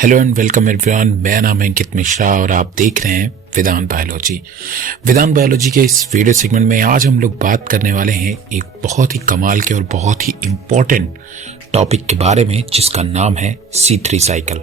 Hello and welcome everyone. मेरा नाम है अंकित मिश्रा और आप देख रहे हैं वेदांत बायोलॉजी। वेदांत बायोलॉजी के इस वीडियो सेगमेंट में आज हम लोग बात करने वाले हैं एक बहुत ही कमाल के और बहुत ही इम्पोर्टेंट टॉपिक के बारे में, जिसका नाम है C3 साइकिल।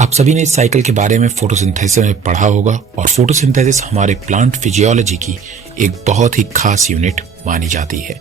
आप सभी ने इस साइकिल के बारे में फोटोसिंथेसिस में पढ़ा होगा और फोटोसिंथेसिस हमारे प्लांट फिजियोलॉजी की एक बहुत ही खास यूनिट मानी जाती है।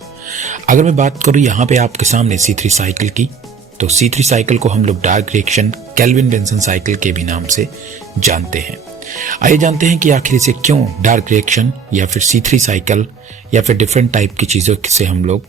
अगर मैं बात करूं यहाँ पे आपके सामने C3 साइकिल की, तो C3 साइकिल को हम लोग dark reaction kelvin Benson cycle के भी नाम से जानते हैं। आइए जानते हैं कि आखिर इसे क्यों डार्क रिएक्शन या फिर C3 साइकिल या फिर डिफरेंट टाइप की चीजों से हम लोग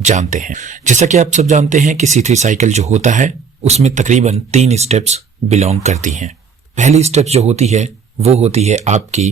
जानते हैं। जैसा कि आप सब जानते हैं कि C3 साइकिल जो होता है उसमें तकरीबन 3 स्टेप्स बिलोंग करती हैं। पहली स्टेप जो होती है वो होती है आपकी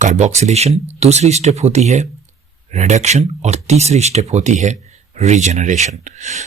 कार्बोक्सिलेशन, दूसरी स्टेप होती है रिडक्शन और तीसरी स्टेप होती है रीजनरेशन।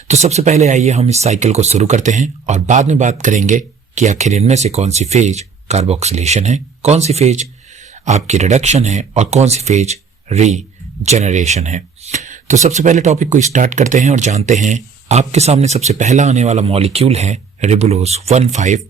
तो सबसे पहले आइए हम इस साइकिल को शुरू करते हैं और बाद में बात करेंगे कि आखिर इनमें से कौन सी फेज कार्बोक्सिलेशन है, कौन सी फेज आपकी रिडक्शन है और कौन सी फेज रीजनरेशन है। तो सबसे पहले टॉपिक को स्टार्ट करते हैं और जानते हैं। आपके सामने सबसे पहला आने वाला मॉलिक्यूल है रिबुलोस 1,5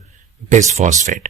बिसफॉस्फेट।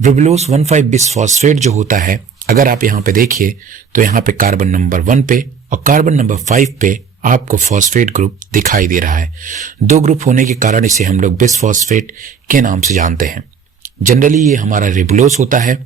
रिबुलोस 1,5 बिसफॉस्फेट जो होता है, अगर आप यहाँ पे देखिए तो यहाँ पे कार्बन नंबर 1 पे और कार्बन नंबर 5 पे आपको फॉस्फेट ग्रुप दिखाई दे रहा है। 2 ग्रुप होने के कारण इसे हम लोग बिसफॉस्फेट के नाम से जानते हैं। जनरली ये हमारा रिबुलोस होता है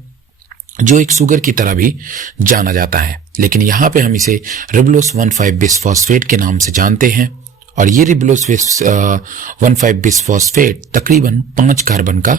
जो एक शुगर की तरह भी जाना जाता है, लेकिन यहाँ पे हम इसे रिबुलोस 1,5 बिसफॉस्फेट के नाम से जानते हैं। और ये रिबुलोस 1,5 बिसफॉस्फेट तकरीबन 5 कार्बन का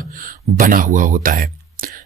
बना हुआ होता है।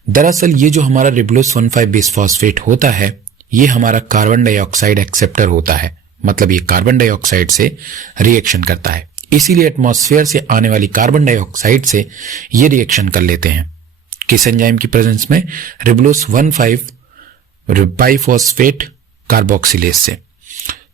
दरअसल ये जो हमारा रिबुलोस 1,5 बिसफॉस्फेट होता है, ये हमारा कार्बन डाइऑक्साइड एक्सेप्टर होता है। मतलब ये कार्बन डाइऑक्साइड से रिएक्शन करता है, इसीलिए एटमॉस्फेयर से आने वाली कार्बन डाइऑक्साइड से ये रिएक्शन कर लेते हैं किस एंजाइम की प्रेजेंस में, रिबुलोस 1,5 बाइफॉस्फेट कार्बोक्सिलेज से।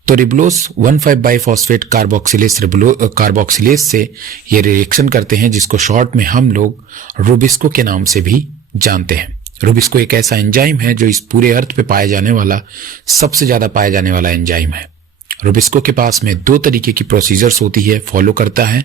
तो रिबुलोस 1,5 बाइफॉस्फेट कार्बोक्सिलेज से ये रिएक्शन करते हैं, जिसको शॉर्ट में हम लोग रुबिस्को के नाम से भी जानते हैं। रुबिस्को एक ऐसा एंजाइम है जो इस पूरे अर्थ पे पाया जाने वाला सबसे ज्यादा पाया जाने वाला एंजाइम है। रुबिस्को के पास में 2 तरीके की प्रोसीजर्स होती है, फॉलो करता है।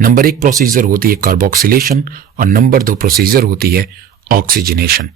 नंबर 1 प्रोसीजर होती है कार्बोक्सिलेशन और नंबर 2 प्रोसीजर होती है ऑक्सीजनेशन।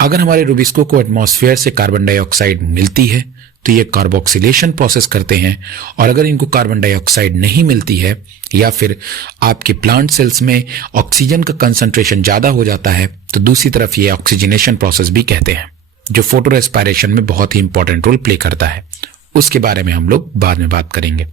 अगर हमारे रुबिस्को को एटमॉस्फेयर से कार्बन डाइऑक्साइड मिलती है तो ये कार्बोक्सिलेशन प्रोसेस करते हैं, और अगर इनको कार्बन डाइऑक्साइड नहीं मिलती है या फिर आपके प्लांट सेल्स में ऑक्सीजन का कंसंट्रेशन ज्यादा हो जाता है तो दूसरी तरफ ये ऑक्सीजनेशन प्रोसेस भी कहते हैं, जो फोटो रेस्पिरेशन में बहुत ही इंपॉर्टेंट रोल प्ले करता है। उसके बारे में हम लोग बाद में बात करेंगे।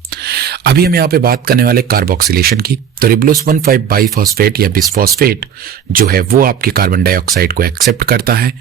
अभी हम यहाँ पे बात करने वाले कार्बोक्सिलेशन की। तो रिबुलोस 1,5 बाइफॉस्फेट या बिसफॉस्फेट जो है वो आपके कार्बन डाइऑक्साइड को एक्सेप्ट करता है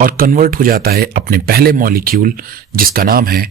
और कन्वर्ट हो जाता है अपने पहले मॉलिक्यूल जिसका नाम है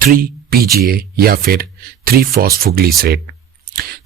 3-PGA या फिर 3-फॉस्फोग्लिसरेट।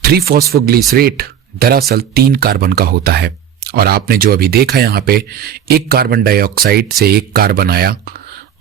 3-फॉस्फोग्लिसरेट दरअसल 3 कार्बन का होता है, और आपने जो अभी देखा यहाँ पे, एक कार्बन डाइऑक्साइड से एक कार्बन आया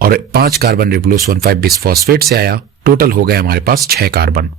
और 5 कार्बन रिबुलोस 1,5 बिसफॉस्फेट से आया। टोटल हो गए हमारे पास 6 कार्बन,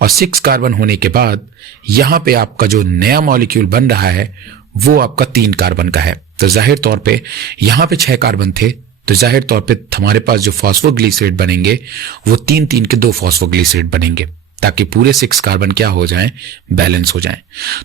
और 6 कार्बन होने के बाद यहां पे आपका जो नया मॉलिक्यूल बन रहा है वो आपका 3 कार्बन का है। तो जाहिर तौर पे यहां पे 6 कार्बन थे, तो जाहिर तौर पे हमारे पास जो फॉस्फोग्लिसरेट बनेंगे वो 3-3 के 2 फॉस्फोग्लिसरेट बनेंगे, ताकि पूरे 6 कार्बन क्या हो जाएं, बैलेंस हो जाएं।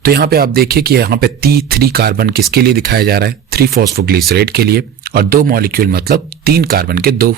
तो यहां पे आप देखिए कि यहां पे 3 कार्बन किसके लिए दिखाया जा रहा है, 3 फॉस्फोग्लिसरेट के लिए, और 2 मॉलिक्यूल मतलब 3 कार्बन के 2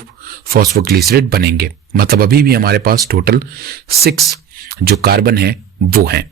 फॉस्फोग्लिसरेट बनेंगे। मतलब अभी भी हमारे पास टोटल 6 जो कार्बन है वो हैं।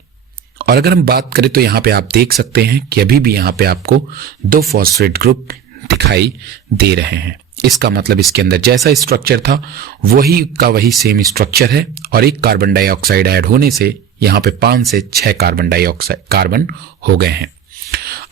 और अगर हम बात करें तो यहां पे आप देख सकते हैं कि अभी भी यहां पे आपको 2 फॉस्फेट ग्रुप दिखाई दे रहे हैं। इसका मतलब इसके अंदर जैसा स्ट्रक्चर था वही का वही सेम स्ट्रक्चर है, और एक कार्बन डाइऑक्साइड ऐड होने से यहां पे 5 से 6 कार्बन हो गए हैं।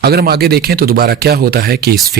अगर हम आगे देखें तो दोबारा क्या होता है कि इस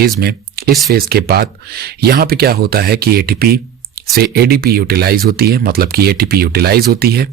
फेज के बाद यहां पे क्या होता है कि एटीपी से एडीपी यूटिलाइज होती है, मतलब कि एटीपी यूटिलाइज होती है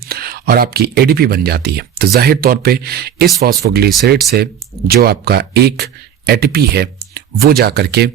और आपकी एडीपी बन जाती है। तो जाहिर तौर पे इस फॉस्फोग्लिसरेट से जो आपका एक एटीपी है वो जाकर के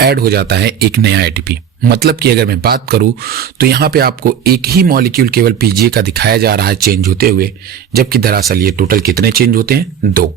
ऐड हो जाता है एक नया एटीपी। मतलब कि अगर मैं बात करूं तो यहां पे आपको एक ही मॉलिक्यूल केवल पीजीए का दिखाया जा रहा है चेंज होते हुए, जबकि दरअसल ये टोटल कितने चेंज होते हैं, 2।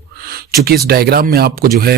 चूंकि इस डायग्राम में आपको जो है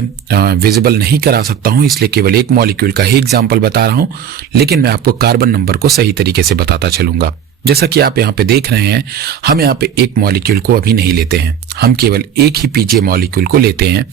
विजिबल नहीं करा सकता हूं, इसलिए केवल एक मॉलिक्यूल का ही एग्जांपल बता रहा हूं, लेकिन मैं आपको कार्बन नंबर को सही तरीके से बताता चलूंगा। जैसा कि आप यहाँ पे देख रहे हैं, हम यहाँ पे एक मॉलिक्यूल को अभी नहीं लेते हैं, हम केवल एक ही पीजीए मॉलिक्यूल को लेते हैं।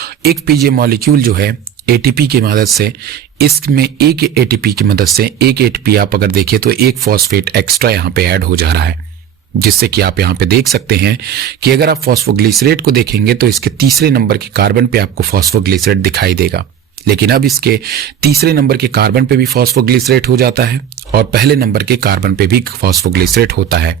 एक पीजीए मॉलिक्यूल जो है एटीपी की मदद से, इसमें एक एटीपी की मदद से, एक एटीपी आप अगर देखें तो एक फॉस्फेट एक्स्ट्रा यहाँ पे ऐड हो जा रहा है, जिससे कि आप यहाँ पे देख सकते हैं कि अगर आप फॉस्फोग्लिसरेट को देखेंगे तो इसके तीसरे नंबर के कार्बन पे आपको फॉस्फोग्लिसरेट दिखाई देगा, लेकिन अब इसके तीसरे नंबर के कार्बन पे भी फॉस्फोग्लिसरेट हो जाता है और पहले नंबर के कार्बन पे भी फॉस्फोग्लिसरेट होता है।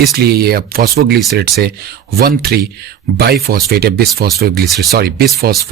इसलिए ये अब फॉस्फोग्लिसरेट से 1,3 बाइफॉस्फेट या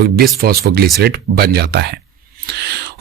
बिसफॉस्फोग्लिसरेट बन जाता है।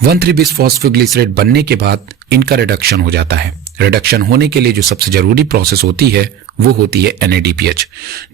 1,3 बिसफॉस्फोग्लिसरेट बनने के बाद इनका रिडक्शन हो जाता है। रिडक्शन होने के लिए जो सबसे जरूरी प्रोसेस होती है वो होती है NADPH,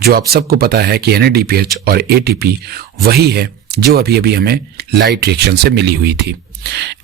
जो आप सबको पता है कि NADPH और ATP वही है जो अभी अभी हमें लाइट रिएक्शन से मिली हुई थी।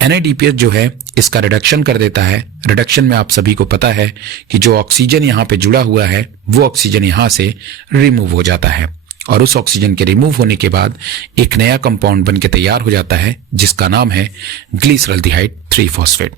NADPH जो है इसका रिडक्शन कर देता है। रिडक्शन में आप सभी को पता है कि जो ऑक्सीजन यहाँ पे जुड़ा हुआ है वो ऑक्सीजन यहाँ से रिमूव हो जाता है और उस ऑक्सीजन के रिमूव होने के बाद एक नया कंपाउंड बन के तैयार हो जाता है जिसका नाम है ग्लिसरल्डिहाइड 3-फॉस्फेट।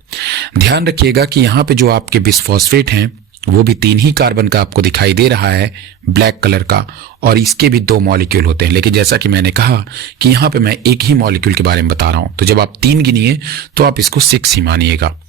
ध्यान रखिएगा कि यहाँ पे जो आपके बिसफॉस्फेट हैं वो भी 3 ही कार्बन का आपको दिखाई दे रहा है, ब्लैक कलर का, और इसके भी 2 मॉलिक्यूल होते हैं। लेकिन जैसा कि मैंने कहा कि यहाँ पे मैं एक ही मॉलिक्यूल के बारे में बता रहा हूं, तो जब आप 3 गिनिए तो आप इसको 6 ही मानिएगा।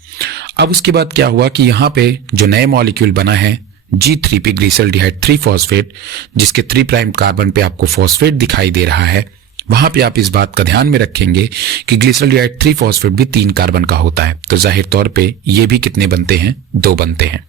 अब उसके बाद क्या हुआ कि यहाँ पे जो नए मॉलिक्यूल बना है G3P ग्लिसरल्डिहाइड 3-फॉस्फेट, जिसके 3' कार्बन पे आपको फॉस्फेट दिखाई दे रहा है, वहां पे आप इस बात का ध्यान में रखेंगे कि ग्लिसरल्डिहाइड 3-फॉस्फेट भी 3 कार्बन का होता है, तो जाहिर तौर पे ये भी कितने बनते हैं, 2 बनते हैं।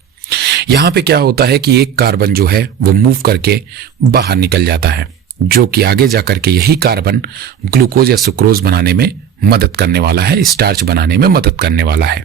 यहां पे क्या होता है कि एक कार्बन जो है वो मूव करके बाहर निकल जाता है, जो कि आगे जाकर के यही कार्बन ग्लूकोज या सुक्रोज बनाने में मदद करने वाला है, स्टार्च बनाने में मदद करने वाला है।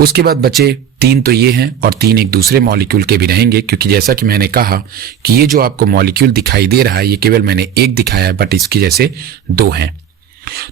उसके बाद बचे 3 तो ये हैं और 3 एक दूसरे मॉलिक्यूल के भी रहेंगे, क्योंकि जैसा कि मैंने कहा कि ये जो आपको मॉलिक्यूल दिखाई दे रहा है ये केवल मैंने एक दिखाया है, बट इसकी जैसे 2 हैं।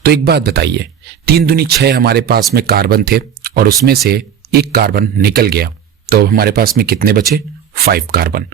तो एक बात बताइए, 3 दूनी 6 हमारे पास में कार्बन थे और उसमें से एक कार्बन निकल गया, तो हमारे पास में कितने बचे, 5 कार्बन।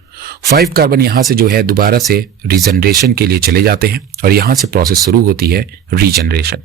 5 कार्बन यहां से जो है दोबारा से रीजनरेशन के लिए चले जाते हैं और यहां से प्रोसेस शुरू होती है रीजनरेशन।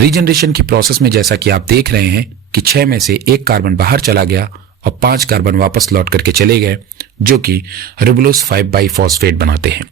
रीजनरेशन की प्रोसेस में जैसा कि आप देख रहे हैं कि 6 में से एक कार्बन बाहर चला गया और 5 कार्बन वापस लौट करके चले गए, जो कि रिबुलोस 5 बाइफॉस्फेट बनाते हैं।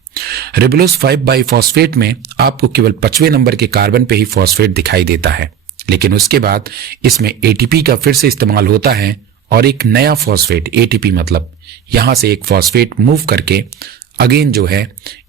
रिबुलोस 5 बाइफॉस्फेट में आपको केवल 5वें नंबर के कार्बन पे ही फॉस्फेट दिखाई देता है, लेकिन उसके बाद इसमें ATP का फिर से इस्तेमाल होता है और एक नया फॉस्फेट, ATP मतलब यहां से एक फॉस्फेट मूव करके अगेन जो है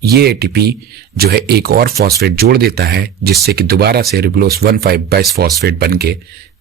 ये ATP जो है एक और फॉस्फेट जोड़ देता है, जिससे कि दोबारा से रिबुलोस 1,5 बाइफॉस्फेट बन के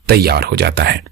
तैयार हो जाता है।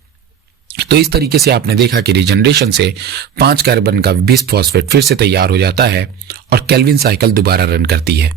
तो इस तरीके से आपने देखा कि रीजनरेशन से 5 कार्बन का बिसफॉस्फेट फिर से तैयार हो जाता है और केल्विन साइकिल दोबारा रन करती है।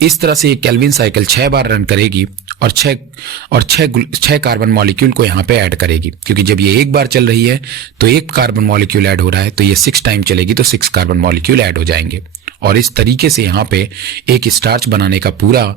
इस तरह से ये केल्विन साइकिल 6 बार रन करेगी और 6 कार्बन मॉलिक्यूल को यहाँ पे ऐड करेगी, क्योंकि जब ये एक बार चल रही है तो एक कार्बन मॉलिक्यूल ऐड हो रहा है, तो ये 6 टाइम चलेगी तो 6 कार्बन मॉलिक्यूल ऐड हो जाएंगे और इस तरीके से यहाँ पे एक स्टार्च बनाने का पूरा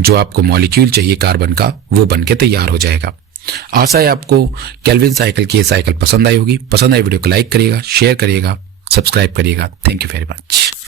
जो आपको मॉलिक्यूल चाहिए कार्बन का वो बन के तैयार हो जाएगा। आशा है आपको केल्विन साइकिल की ये साइकिल पसंद आई होगी। पसंद आई वीडियो को लाइक करिएगा, शेयर करिएगा, सब्सक्राइब करिएगा। Thank you very much.